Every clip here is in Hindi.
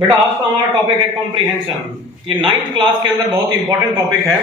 बेटा आज का हमारा टॉपिक है कॉम्प्रिहेंशन। ये 9th क्लास के अंदर बहुत इंपॉर्टेंट टॉपिक है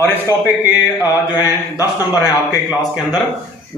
और इस टॉपिक के जो है 10 नंबर है आपके क्लास के अंदर।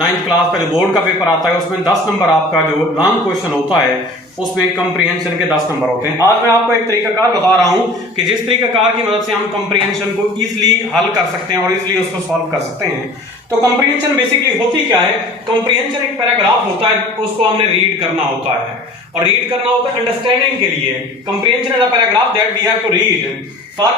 9th क्लास का जो बोर्ड का पेपर आता है उसमें 10 नंबर आपका जो लॉन्ग क्वेश्चन होता है उसमें कॉम्प्रिहेंशन के 10 नंबर होते हैं। आज मैं आपको एक तरीकाकार बता रहा हूं कि जिस तरीकाकार की मदद से हम कॉम्प्रिहेंशन को इजीली हल कर सकते हैं और इजीली उसको सॉल्व कर सकते हैं। तो कॉम्प्रिहेंशन बेसिकली होती क्या है? कॉम्प्रिहेंशन एक पैराग्राफ होता है, उसको हमने रीड करना होता है और रीड करना होता है अंडरस्टैंडिंग के लिए। Comprehension is a paragraph that we have to read for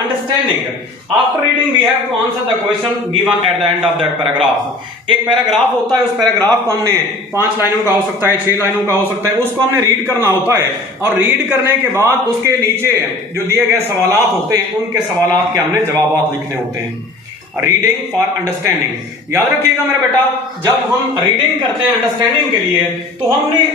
understanding. After reading we have to answer the question given at the end of that paragraph. एक पैराग्राफ होता है, उस पैराग्राफ को हमने 5 लाइनों का हो सकता है, 6 लाइनों का हो सकता है, उसको हमने रीड करना होता है और रीड करने के बाद उसके नीचे जो दिए गए सवालात होते हैं उनके सवालात के हमने जवाब लिखने होते हैं। Reading for understanding. याद रखिएगा मेरा बेटा, जब हम रीडिंग करते हैं अंडरस्टैंडिंग के लिए तो हमने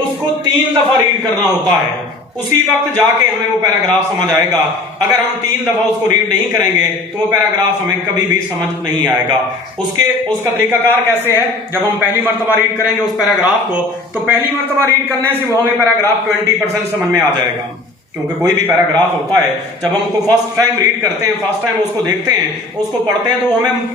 उसको 3 दफा रीड करना होता है, उसी वक्त जाके हमें वो पैराग्राफ समझ आएगा। अगर हम 3 दफा उसको रीड नहीं करेंगे तो वो पैराग्राफ हमें कभी भी समझ नहीं आएगा। उसका तरीकाकार कैसे है? जब हम पहली मर्तबा रीड करेंगे उस पैराग्राफ को तो पहली मर्तबा रीड करने से वो हमें पैराग्राफ 20% समझ में आ जाएगा, क्योंकि कोई भी पैराग्राफ होता है जब हम उसको फर्स्ट टाइम रीड करते हैं, फर्स्ट टाइम उसको देखते हैं, उसको पढ़ते हैं तो हमें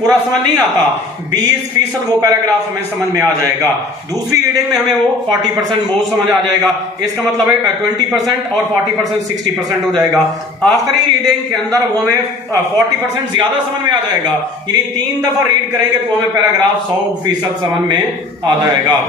पूरा समझ नहीं आता। 20% वो पैराग्राफ हमें समझ में आ जाएगा। दूसरी रीडिंग में हमें वो 40% वो समझ आ जाएगा। इसका मतलब है 20% और 40% 60% हो जाएगा। आखिरी रीडिंग के अंदर वो हमें 40% ज्यादा समझ में आ जाएगा। यानी 3 दफा रीड करेंगे तो हमें पैराग्राफ 100% समझ में आ जाएगा।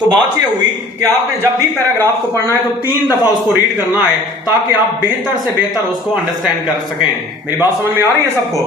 तो बात यह हुई कि आपने जब भी पैराग्राफ को पढ़ना है तो 3 दफा उसको रीड करना है ताकि आप बेहतर से बेहतर उसको अंडरस्टैंड कर सकें। मेरी बात समझ में आ रही है सबको?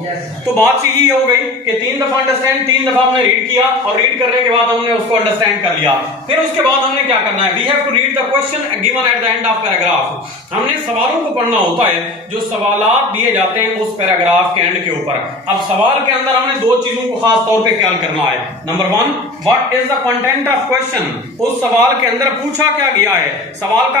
तो बात यही हो गई कि 3 दफा अंडरस्टैंड, 3 दफा हमने रीड किया और रीड करने के बाद हमने उसको अंडरस्टैंड कर लिया। फिर उसके बाद हमने क्या करना है? We have to read the question given at the end of paragraph. हमने सवालों को पढ़ना होता है, जो सवालात दिए जाते हैं उस पैराग्राफ के एंड के ऊपर। अब सवाल के अंदर हमने 2 चीजों को खास तौर पर ख्याल करना है। Number 1, what is the content of question. उस सवाल के अंदर पूछा क्या गया है, सवाल का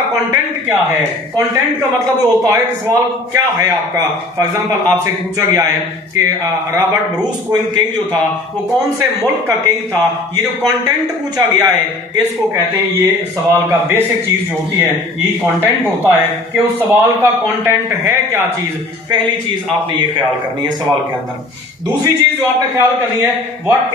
कंटेंट क्या है। कंटेंट का मतलब होता है कि सवाल क्या है आपका। फॉर एग्जांपल आपसे पूछा गया है कि रॉबर्ट ब्रूस किंग जो था वो कौन से मुल्क का किंग था। ये जो कंटेंट पूछा गया है इसको कहते हैं, ये सवाल का बेसिक चीज जो होती है ये कंटेंट होता है कि उस सवाल का कंटेंट है क्या चीज। पहली चीज आपने ये ख्याल करनी है सवाल के अंदर। दूसरी चीज जो आपने ख्याल करनी है, what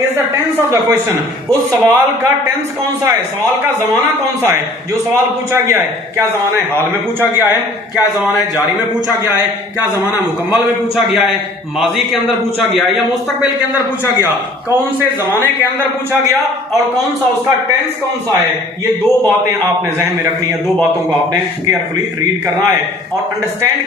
is the tense of the question. उस सवाल का टेंस कौन सा है, सवाल का जमाना कौन सा है। जो सवाल पूछा गया है, क्या जमाना हाल में पूछा गया है, क्या जमाना जारी में पूछा गया है, क्या जमाना मुकम्मल में पूछा गया है, माजी के अंदर पूछा गया है या मुस्तकबिल के अंदर पूछा गया, कौन से जमाने के अंदर पूछा गया और कौन सा उसका टेंस कौन सा है। ये 2 बातें आपने जहन में रखनी है। 2 बातों को आपने केयरफुली रीड करना है और अंडरस्टैंड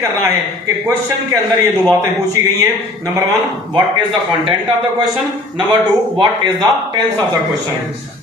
करना है कि क्वेश्चन के अंदर ये 2 बातें पूछी गई हैं। Number 1, what is the content of the question. Number 2, what is the tense of the question.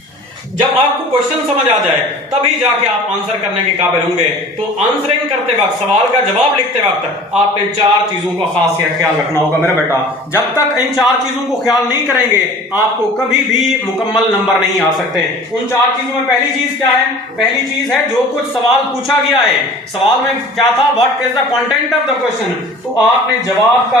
जब आपको क्वेश्चन समझ आ जाए तभी जाके आप आंसर करने के काबिल होंगे। तो आंसरिंग करते वक्त, सवाल का जवाब लिखते वक्त आपने 4 चीजों का खास ख्याल रखना होगा मेरा बेटा। जब तक इन 4 चीजों को ख्याल नहीं करेंगे आपको कभी भी मुकम्मल नंबर नहीं आ सकते। उन 4 चीजों में पहली चीज क्या है? पहली चीज है जो कुछ सवाल पूछा गया है, सवाल में क्या था, what is the content of the question. तो आपने जवाब का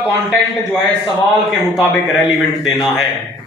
कंटेंट जो है सवाल के मुताबिक रेलिवेंट देना है।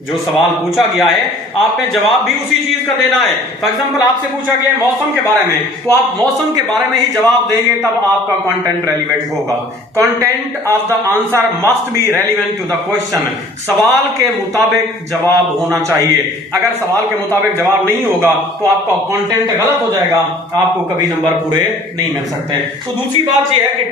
जो सवाल पूछा गया है आपने जवाब भी उसी चीज का देना है। फॉर एग्जांपल आपसे पूछा गया है मौसम के बारे में, तो आप मौसम के बारे में ही जवाब देंगे तब आपका कंटेंट रेलिवेंट होगा। Content of the answer must be relevant to the question. सवाल के मुताबिक जवाब होना चाहिए। अगर सवाल के मुताबिक जवाब नहीं होगा तो आपका कंटेंट गलत हो जाएगा, आपको कभी नंबर पूरे नहीं मिल सकते। तो दूसरी बात यह है कि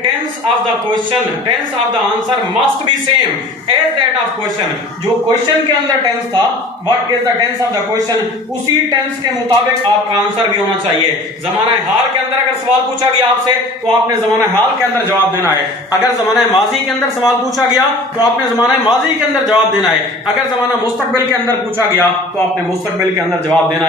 tense of the question, tense of the answer must be same as that of question. जो क्वेश्चन के अंदर टेंस था, what is the tense of the question, उसी टेंस के मुताबिक आपका आंसर भी होना चाहिए। जमाना हाल के अंदर अगर सवाल पूछा गया आपसे तो आपने जमाना हाल के अंदर जवाब देना है। अगर जमाना माजी के अंदर सवाल पूछा गया तो आपने जमाना माजी के अंदर जवाब देना है। अगर जमाना मुस्तकबिल के अंदर पूछा गया तो आपने मुस्तकबिल के अंदर जवाब देना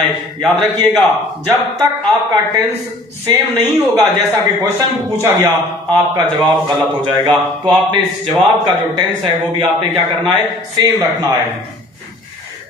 है। याद रखिएगा, जब तक आपका टेंस सेम नहीं होगा जैसा कि क्वेश्चन को पूछा गया आपका जवाब गलत हो जाएगा। तो आपने इस जवाब का जो टेंस है वो भी आपने क्या करना है, सेम रखना है।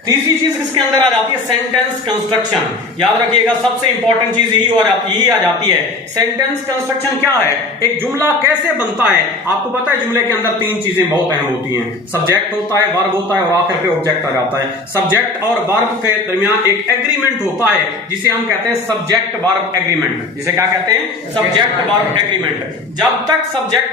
तीसरी चीज इसके अंदर आ जाती है सेंटेंस कंस्ट्रक्शन। याद रखिएगा सबसे इंपॉर्टेंट चीज यही आ जाती है। सेंटेंस कंस्ट्रक्शन क्या है, एक जुमला कैसे बनता है। आपको पता है जुमले के अंदर तीन चीजें बहुत अहम होती हैं, सब्जेक्ट होता है, वर्ब होता है और आखिर पे ऑब्जेक्ट आ जाता है। सब्जेक्ट और वर्ब के दरमियान एक एग्रीमेंट होता है जिसे हम कहते हैं सब्जेक्ट वर्ब एग्रीमेंट। जिसे क्या कहते हैं, सब्जेक्ट वर्ब एग्रीमेंट। जब तक सब्जेक्ट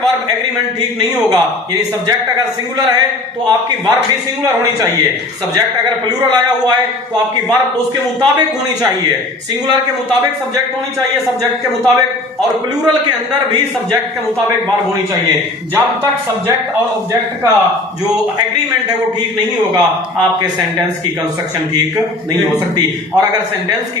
वर्ब एग्रीमेंट ठीक नहीं होगा, यानी सब्जेक्ट अगर सिंगुलर है तो आपकी वर्ब भी सिंगुलर होनी चाहिए, सब्जेक्ट अगर प्लूरल आया हुआ है तो आपकी वर्ब उसके मुताबिक होनी चाहिए, सिंगुलर के मुताबिक सब्जेक्ट होनी चाहिए, सब्जेक्ट के मुताबिक, और प्लूरल के अंदर भी सब्जेक्ट के मुताबिक वर्ब होनी चाहिए। जब तक सब्जेक्ट और ऑब्जेक्ट का जो एग्रीमेंट है वो ठीक नहीं होगा, आपके सेंटेंस की कंस्ट्रक्शन ठीक नहीं हो सकती, और अगर सेंटेंस की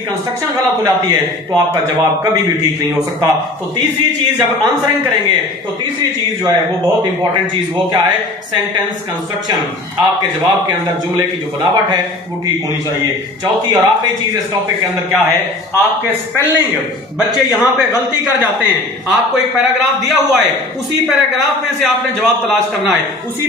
कंस्ट्रक्शन गलत हो जाती है तो आपका जवाब कभी भी ठीक नहीं हो सकता। तो तीसरी चीज जब आंसरिंग करेंगे तो तीसरी चीज जो है वो बहुत इंपॉर्टेंट चीज वो क्या है, सेंटेंस कंस्ट्रक्शन। आपके जवाब के अंदर जुमले की जो बनावट है वो ठीक होनी चाहिए। चौथी और आखिरी चीज इस टॉपिक के अंदर क्या है, आपके स्पेलिंग। बच्चे यहां पे गलती कर जाते हैं, आपको एक पैराग्राफ दिया हुआ है, उसी पैराग्राफ में से आपने जवाब तलाश करना है, उसी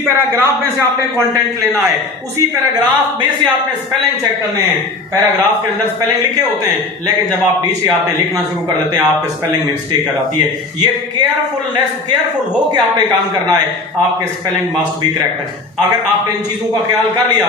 पैराग्राफ में से आपने कंटेंट लेना है, उसी पैराग्राफ में से आपने स्पेलिंग चेक करने हैं। पैराग्राफ के अंदर स्पेलिंग लिखे होते हैं, लेकिन जब आप डी से आपने लिखना शुरू कर देते हैं आपके स्पेलिंग में मिस्टेक कर आती है। ये केयरफुल हो के आपने काम करना है, आपके स्पेलिंग मस्ट बी करेक्ट। अगर आपने इन चीजों का ख्याल कर लिया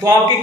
तो आपकी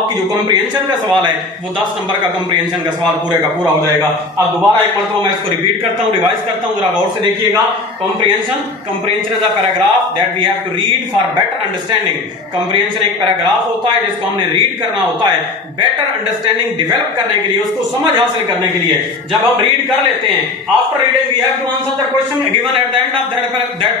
जो कॉम्प्रिहेंशन का सवाल है वो 10 नंबर का कॉम्प्रिहेंशन का सवाल पूरे का पूरा हो जाएगा। अब दोबारा एक मरतबा मैं इसको रिपीट करता हूं, रिवाइज करता हूं, जरा गौर से देखिएगा। Comprehension is a paragraph that we have to read for better understanding. Comprehension एक पैराग्राफ होता है जिसको हमने रीड करना होता है बेटर अंडरस्टैंडिंग डेवलप करने के लिए, उसको समझ हासिल करने के लिए। जब हम रीड कर लेते हैं, after reading we have to answer the question given at the end of that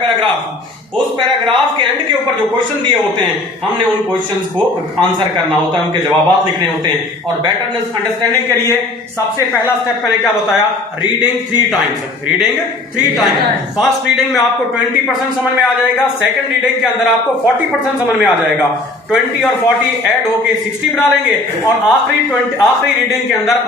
paragraph. उस पैराग्राफ के एंड के ऊपर जो क्वेश्चन दिए होते हैं हमने उन क्वेश्चंस को आंसर करना होता है, उनके जवाब लिखने होते हैं। और बेटर अंडरस्टैंडिंग के लिए सबसे पहला स्टेप मैंने क्या बताया, reading 3 times. Reading 3 times. First reading में आपको 20% समझ में आ जाएगा, सेकंड रीडिंग के अंदर आपको 40% समझ में आ जाएगा, 20 और 40 ऐड होके 60 बना लेंगे, और आखिरी रीडिंग के अंदर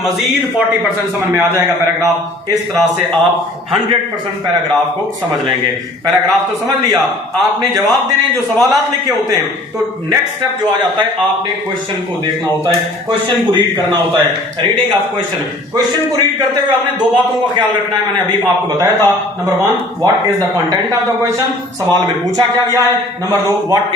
मजीद 40% समझ में आ जाएगा पैराग्राफ। इस तरह से आप 100% पैराग्राफ को समझ लेंगे। पैराग्राफ तो समझ लिया, आपने जवाब देने जो सवालात लिखे होते हैं, तो नेक्स्ट स्टेप जो आ जाता है आपने क्वेश्चन को देखना होता है, क्वेश्चन को रीड करना होता है। Reading of question. क्वेश्चन को रीड करते हुए हमने 2 बातों का ख्याल रखना है, मैंने अभी आपको बताया था। Number 1, what is the content of the question, सवाल में पूछा क्या गया है। Number 2, what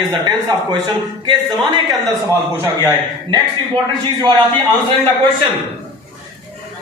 is the tense of question, किस जमाने के अंदर सवाल पूछा गया है। नेक्स्ट इंपॉर्टेंट चीज जो आ जाती है आंसरिंग द क्वेश्चन।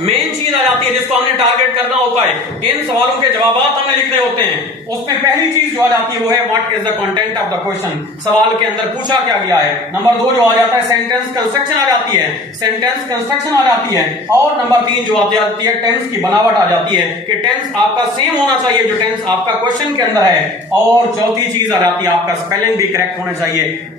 मेन चीज आ जाती है जिसको हमने टारगेट करना होता है, इन सवालों के जवाब हमने लिखने होते हैं। उसमें पहली चीज जो आ जाती है वो है what is the content of the question, सवाल के अंदर पूछा क्या गया है। नंबर 2 जो आ जाता है सेंटेंस कंस्ट्रक्शन आ जाती है, सेंटेंस कंस्ट्रक्शन आ जाती है। और नंबर 3 जो आ जाती है टेंस की बनावट आ जाती है कि टेंस आपका सेम होना चाहिए जो टेंस आपका क्वेश्चन के अंदर है। और चौथी चीज आ जाती है आपका स्पेलिंग भी करेक्ट होना चाहिए।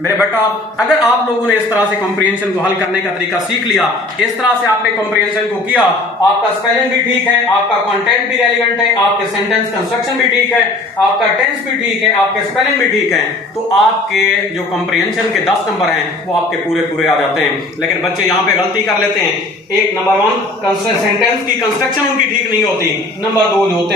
मेरे बेटा, अगर आप लोगों ने इस तरह से कॉम्प्रिहेंशन को हल करने का तरीका सीख लिया, इस तरह से आपने कॉम्प्रिहेंशन को किया, आपका स्पेलिंग भी ठीक है, आपका कंटेंट भी रेलिवेंट है, आपके सेंटेंस कंस्ट्रक्शन भी ठीक है, आपका टेंस भी ठीक है, आपके स्पेलिंग भी ठीक है, तो आपके जो कॉम्प्रिहेंशन के 10 नंबर हैं वो आपके पूरे पूरे आ जाते हैं। लेकिन बच्चे यहां पे गलती कर लेते हैं। एक नंबर 1 सेंटेंस की कंस्ट्रक्शन उनकी ठीक नहीं होती, नंबर 2 जो होते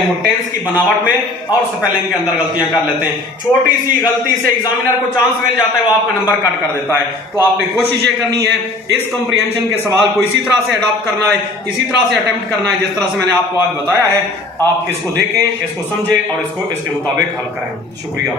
हैं वो टेंस की बनावट में और स्पेलिंग के अंदर गलतियां कर लेते हैं। छोटी सी गलती से एग्जामिनर को चांस मिल जाता है, वो आपका नंबर कट कर देता है। तो आपने कोशिश ये करनी है इस कॉम्प्रिहेंशन के सवाल को इसी तरह से अडॉप्ट करना है, इसी तरह से अटेम्प्ट करना है जिस तरह से मैंने आपको आज बताया है। आप इसको देखें, इसको समझें और इसको इसके मुताबिक हल करें। शुक्रिया।